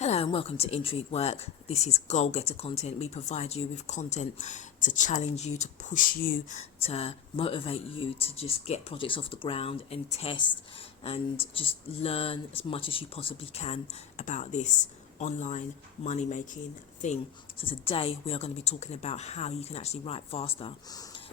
Hello and welcome to Intrigue Work. This is Goal Getter content. We provide you with content to challenge you, to push you, to motivate you to just get projects off the ground and test and just learn as much as you possibly can about this online money making thing. So today we are going to be talking about how you can actually write faster.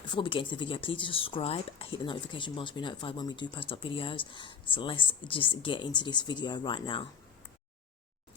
Before we get into the video, please subscribe, hit the notification bell to be notified when we do post up videos. So let's just get into this video right now.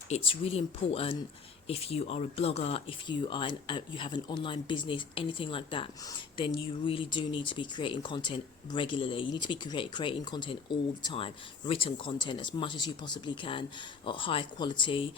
It's really important if you are a blogger, if you are you have an online business, anything like that, then you really do need to be creating content regularly. You need to be creating content all the time, written content as much as you possibly can, or high quality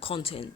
content.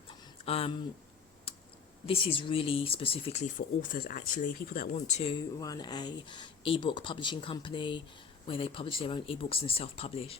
This is really specifically for authors, actually, people that want to run a ebook publishing company where they publish their own ebooks and self-publish.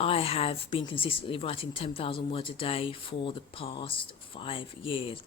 I have been consistently writing 10,000 words a day for the past 5 years.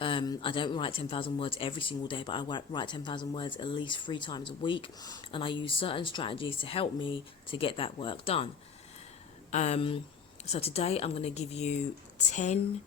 I don't write 10,000 words every single day, but I write 10,000 words at least 3 times a week, and I use certain strategies to help me to get that work done. So today I'm going to give you 10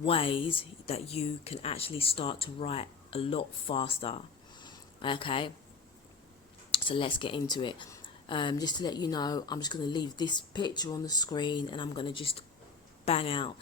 ways that you can actually start to write a lot faster. Okay, so let's get into it. Just to let you know, I'm just going to leave this picture on the screen and I'm going to just bang out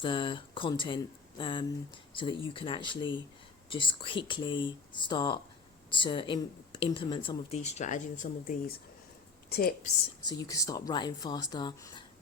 the content so that you can actually just quickly start to implement some of these strategies and some of these tips so you can start writing faster.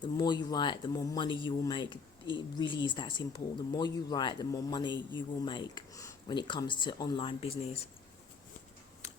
The more you write, the more money you will make. It really is that simple. The more you write, the more money you will make when it comes to online business.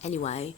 Anyway,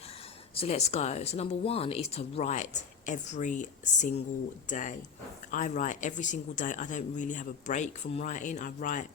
so let's go. So number 1 is to write every single day. I write every single day. I don't really have a break from writing. I write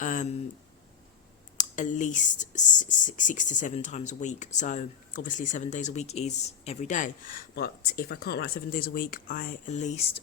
at least 6 to 7 times a week. So obviously 7 days a week is every day. But if I can't write 7 days a week, I at least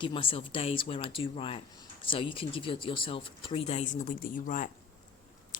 give myself days where I do write. So you can give yourself 3 days in the week that you write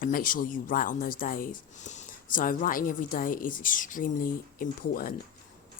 and make sure you write on those days. So writing every day is extremely important.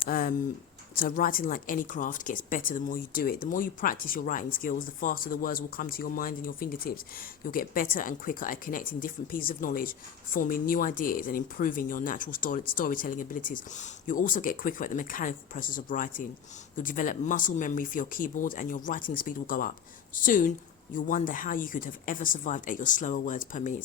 So writing, like any craft, gets better the more you do it. The more you practice your writing skills, the faster the words will come to your mind and your fingertips. You'll get better and quicker at connecting different pieces of knowledge, forming new ideas and improving your natural storytelling abilities. You'll also get quicker at the mechanical process of writing. You'll develop muscle memory for your keyboard and your writing speed will go up. Soon, you'll wonder how you could have ever survived at your slower words per minute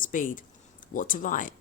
speed. What to write?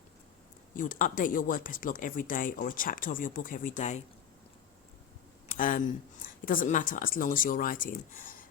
You would update your WordPress blog every day or a chapter of your book every day. It doesn't matter as long as you're writing.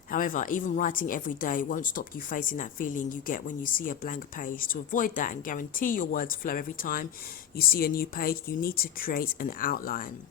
However, even writing every day won't stop you facing that feeling you get when you see a blank page. To avoid that and guarantee your words flow every time you see a new page, you need to create an outline.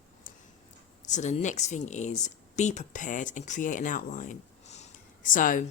So the next thing is be prepared and create an outline. So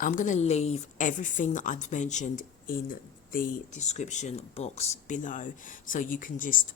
I'm going to leave everything that I've mentioned in the description box below so you can just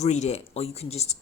read it, or you can just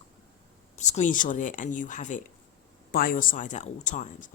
screenshot it and you have it by your side at all times.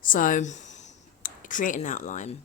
So create an outline.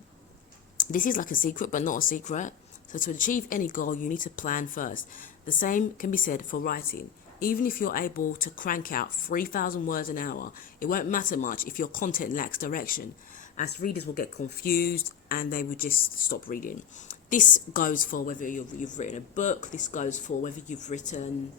This is like a secret, but not a secret. So to achieve any goal, you need to plan first. The same can be said for writing. Even if you're able to crank out 3,000 words an hour, it won't matter much if your content lacks direction, as readers will get confused and they will just stop reading. This goes for whether you've written a book. This goes for whether you've written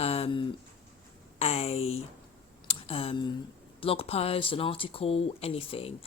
a blog post, an article, anything.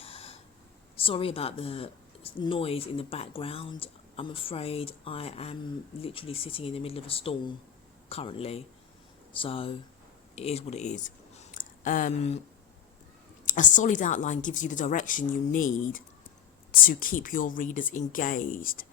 Sorry about the noise in the background. I'm afraid I am literally sitting in the middle of a storm currently. So it is what it is. A solid outline gives you the direction you need to keep your readers engaged,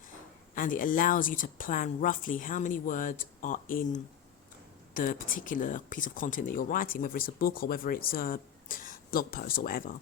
and it allows you to plan roughly how many words are in the particular piece of content that you're writing, whether it's a book or whether it's a blog post or whatever.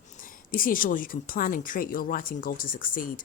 This ensures you can plan and create your writing goal to succeed.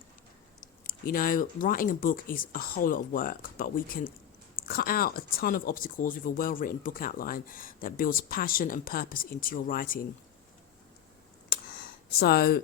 You know, writing a book is a whole lot of work, but we can cut out a ton of obstacles with a well-written book outline that builds passion and purpose into your writing. So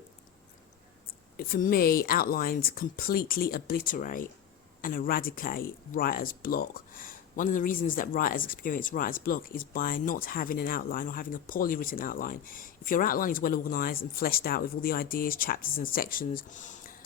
for me, outlines completely obliterate and eradicate writer's block. One of the reasons that writers experience writer's block is by not having an outline or having a poorly written outline. If your outline is well organised and fleshed out with all the ideas, chapters and sections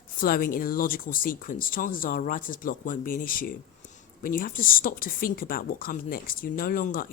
flowing in a logical sequence, chances are writer's block won't be an issue. When you have to stop to think about what comes next, you're no longer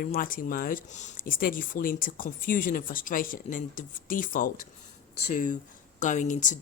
in writing mode. Instead, you fall into confusion and frustration, and then default to going into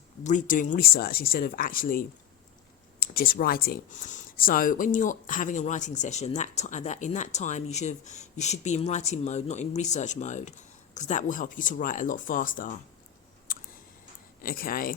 doing research instead of actually just writing. So when you're having a writing session, in that time you should be in writing mode, not in research mode, because that will help you to write a lot faster. Okay.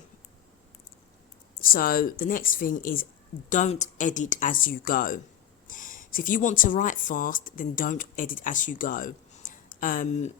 So the next thing is, don't edit as you go. So if you want to write fast, then don't edit as you go. For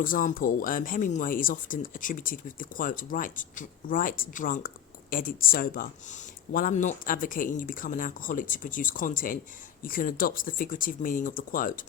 example, Hemingway is often attributed with the quote, write drunk, edit sober. While I'm not advocating you become an alcoholic to produce content, you can adopt the figurative meaning of the quote.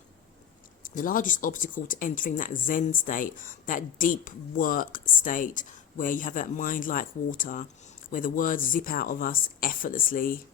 The largest obstacle to entering that Zen state, that deep work state, where you have that mind like water, where the words zip out of us effortlessly,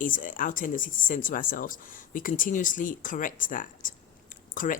is our tendency to censor ourselves. We continuously correct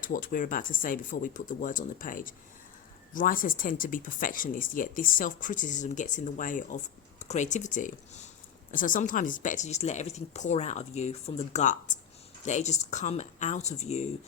what we're about to say before we put the words on the page. Writers tend to be perfectionists, yet this self-criticism gets in the way of creativity. And so sometimes it's better to just let everything pour out of you from the gut. Let it just come out of you,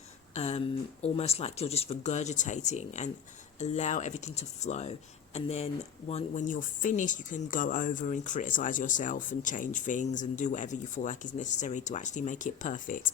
almost like you're just regurgitating, and allow everything to flow. And then when you're finished, you can go over and criticize yourself and change things and do whatever you feel like is necessary to actually make it perfect.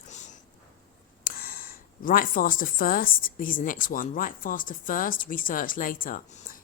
Write faster first. This is the next one. Write faster first, research later.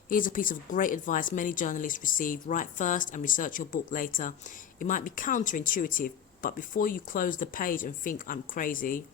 Here's a piece of great advice many journalists receive. Write first and research your book later. It might be counterintuitive, but before you close the page and think I'm crazy,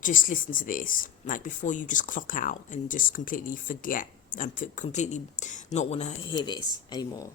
just listen to this. Like, before you just clock out and just completely forget and completely not want to hear this anymore.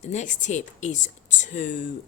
The next tip is to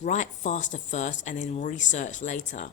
write faster first and then research later.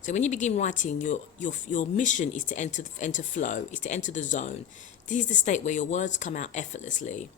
So when you begin writing, your mission is to enter flow, is to enter the zone. This is the state where your words come out effortlessly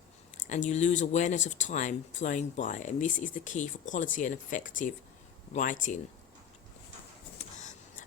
and you lose awareness of time flowing by. And this is the key for quality and effective writing.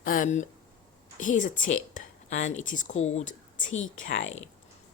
Here's a tip, and it is called TK.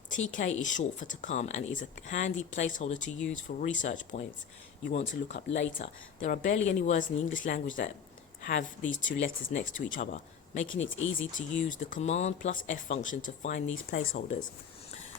TK is short for to come and is a handy placeholder to use for research points you want to look up later. There are barely any words in the English language that have these two letters next to each other, making it easy to use the Command plus F function to find these placeholders.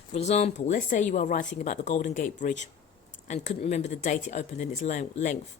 For example, let's say you are writing about the Golden Gate Bridge and couldn't remember the date it opened and its length.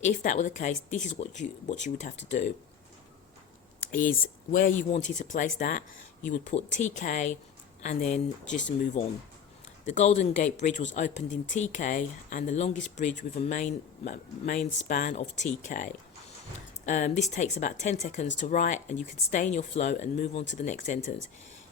If that were the case, this is what you would have to do. Is where you wanted to place that, you would put TK and then just move on. The Golden Gate Bridge was opened in TK, and the longest bridge with a main span of TK. This takes about 10 seconds to write, and you can stay in your flow and move on to the next sentence.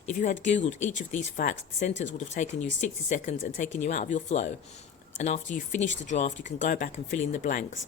If you had Googled each of these facts, the sentence would have taken you 60 seconds and taken you out of your flow. And after you finish the draft, you can go back and fill in the blanks.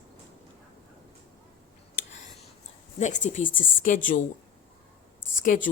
Next tip is to schedule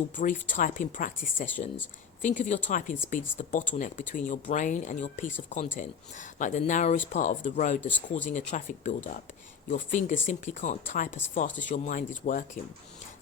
brief typing practice sessions. Think of your typing speed as the bottleneck between your brain and your piece of content, like the narrowest part of the road that's causing a traffic build-up. Your fingers simply can't type as fast as your mind is working.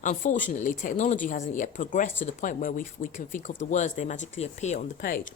Unfortunately, technology hasn't yet progressed to the point where we can think of the words, they magically appear on the page.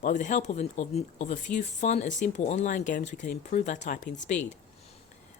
But with the help of a few fun and simple online games, we can improve our typing speed.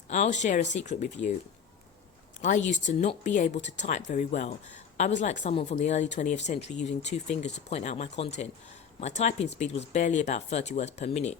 I'll share a secret with you. I used to not be able to type very well. I was like someone from the early 20th century using two fingers to point out my content. My typing speed was barely about 30 words per minute.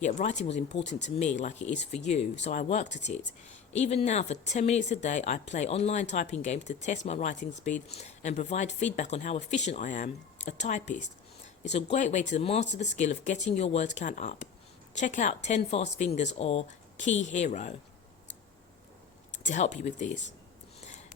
Yet writing was important to me like it is for you, so I worked at it. Even now, for 10 minutes a day, I play online typing games to test my writing speed and provide feedback on how efficient I am, a typist. It's a great way to master the skill of getting your word count up. Check out 10 Fast Fingers or Key Hero to help you with this.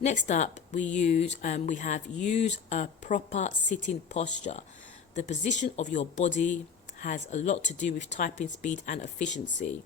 Next up, we have use a proper sitting posture. The position of your body has a lot to do with typing speed and efficiency.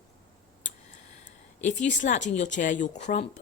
If you slouch in your chair, you'll cramp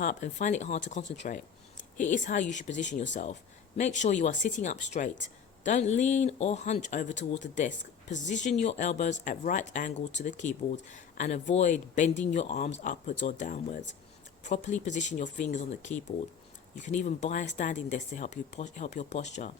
up and find it hard to concentrate. Here is how you should position yourself. Make sure you are sitting up straight. Don't lean or hunch over towards the desk. Position your elbows at right angles to the keyboard and avoid bending your arms upwards or downwards. Properly position your fingers on the keyboard. You can even buy a standing desk to help your posture.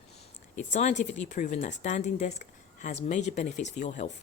It's scientifically proven that standing desk has major benefits for your health.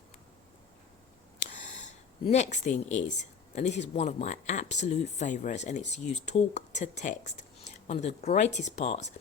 Next thing is, and this is one of my absolute favorites, and it's use talk to text. One of the greatest parts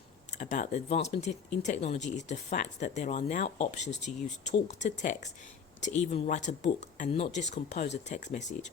about the advancement in technology is the fact that there are now options to use talk to text to even write a book and not just compose a text message.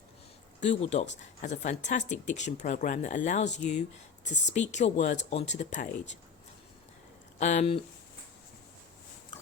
Google Docs has a fantastic diction program that allows you to speak your words onto the page.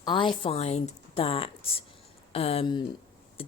I find that the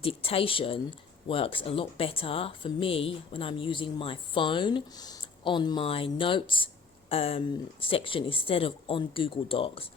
dictation works a lot better for me when I'm using my phone on my notes section instead of on Google Docs.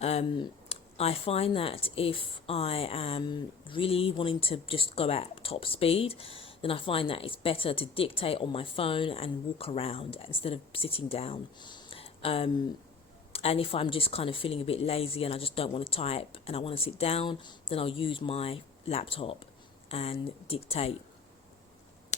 I find that if I am really wanting to just go at top speed, then I find that it's better to dictate on my phone and walk around instead of sitting down. And if I'm just kind of feeling a bit lazy and I just don't want to type and I want to sit down, then I'll use my laptop and dictate,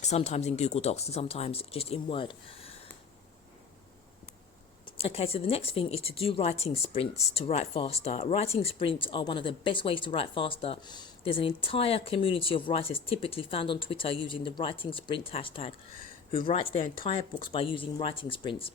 sometimes in Google Docs and sometimes just in Word. Okay, so the next thing is to do writing sprints to write faster. Writing sprints are one of the best ways to write faster. There's an entire community of writers typically found on Twitter using the writing sprint hashtag who write their entire books by using writing sprints.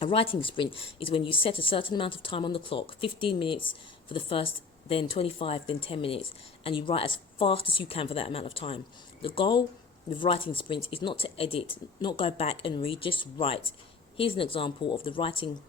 A writing sprint is when you set a certain amount of time on the clock, 15 minutes for the first, then 25, then 10 minutes, and you write as fast as you can for that amount of time. The goal with writing sprints is not to edit, not go back and read, just write. Here's an example of the writing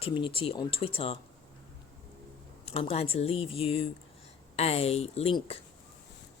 community on Twitter. I'm going to leave you a link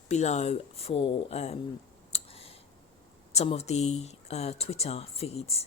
below for some of the Twitter feeds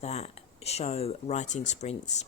that show writing sprints.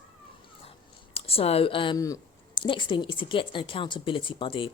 So next thing is to get an accountability buddy.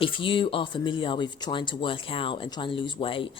If you are familiar with trying to work out and trying to lose weight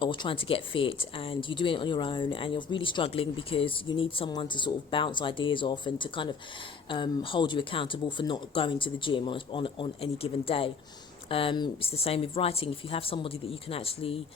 or trying to get fit and you're doing it on your own and you're really struggling because you need someone to sort of bounce ideas off and to kind of hold you accountable for not going to the gym on any given day. It's the same with writing. If you have somebody that you can actually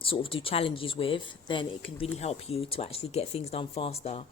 sort of do challenges with, then it can really help you to actually get things done faster.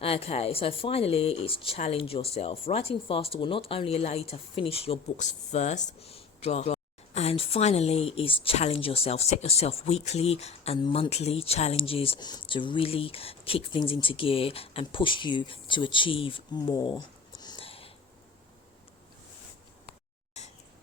Okay, so finally, it's challenge yourself. Writing faster will not only allow you to finish your book's first draft, and finally is challenge yourself. Set yourself weekly and monthly challenges to really kick things into gear and push you to achieve more.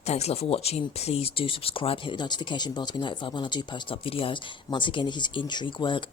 Thanks a lot for watching. Please do subscribe, hit the notification bell to be notified when I do post up videos. Once again, this is intrigue work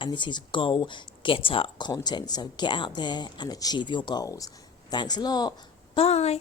and this is goal getter content. So get out there and achieve your goals. Thanks a lot. Bye.